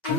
நானும்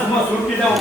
சும்மா சுருட்டிதான்.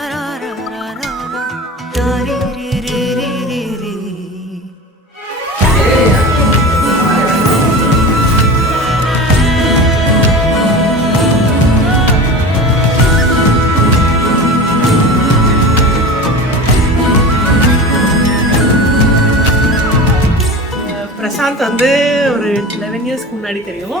பிரசாந்த் வந்து ஒரு 11 இயர்ஸ்க்கு முன்னாடி தெரியும்.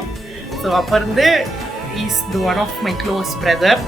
ஸோ அப்போ இருந்து is the one of my close brother.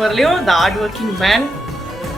வரலையும் த ஹார்ட் ஒர்க்கிங் மேன்.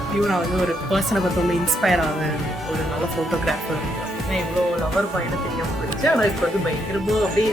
இப்பயும் நான் வந்து ஒரு பர்சனை பார்த்து ரொம்ப இன்ஸ்பயர் ஆவேன். ஒரு நல்ல ஃபோட்டோகிராஃபர். ஏன்னா இவ்வளோ லவர் பாயின்னு தெரியாமல் போயிடுச்சு. ஆனால் இப்போ வந்து பயங்கரமாக அப்படியே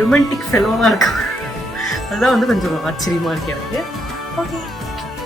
ரொமான்டிக் ஃபெலோவாக இருக்கும். அதுதான் வந்து கொஞ்சம் ஆச்சரியமாக இருக்கு எனக்கு. Okay,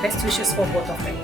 best wishes for both of them.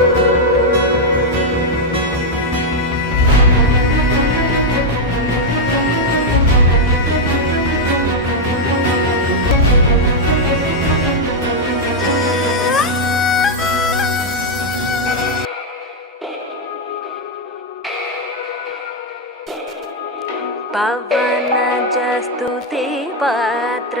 पवन जस्तुति पात्र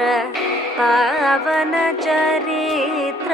पावन चरित्र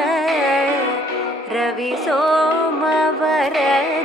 रवि सोमवर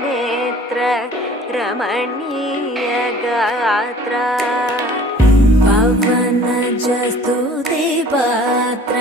नेत्र रमणीय गात्र पवन जस्तुति पात्र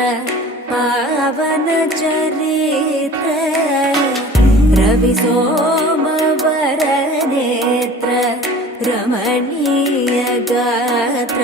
पावन चरित्र रवि सोमवर नेत्र रमणीय गात्र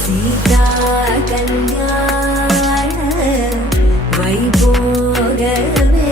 सीता कल्याण वैभोगमे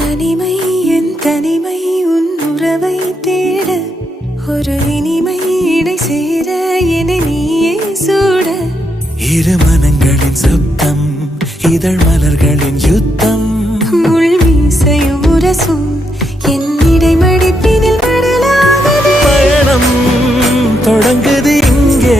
தனிமை என் தனிமை உன் உறவை தேட ஒரு இனிமை இடை சேர என நீயே சூட இரு மனங்களின் சப்தம் இதழ் மலர்களின் யுத்தம் முள் மீசையும் உரசும் என் இடைமடிப்பினில் மடலாகுது பயணம் தொடங்குது இங்கே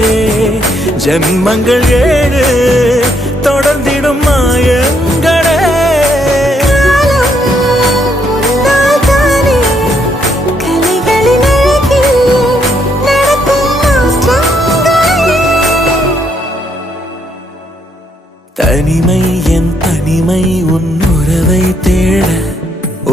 ஜன்மங்கள் 7 தொடர்ந்திடும் மாயங்களே தனிமை என் தனிமை உன் உறவை தேட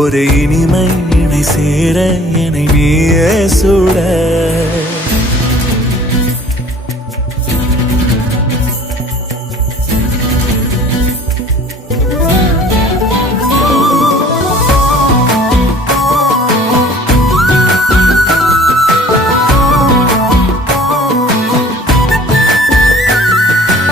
ஒரு இனிமை இணை சேர என்னை நீயே சூட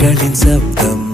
கண்களின் சப்தம்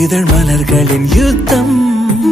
இதழ் மலர்களின் யுத்தம்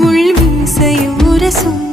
முள் மீசையும் உரசும்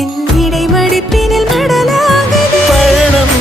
என் இடைமடிப்பினில் மடலாகுதே பயணம்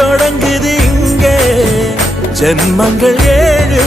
தொடங்குது இங்கே ஜன்மங்கள் 7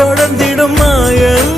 தொடர்ந்திடும் மாயம்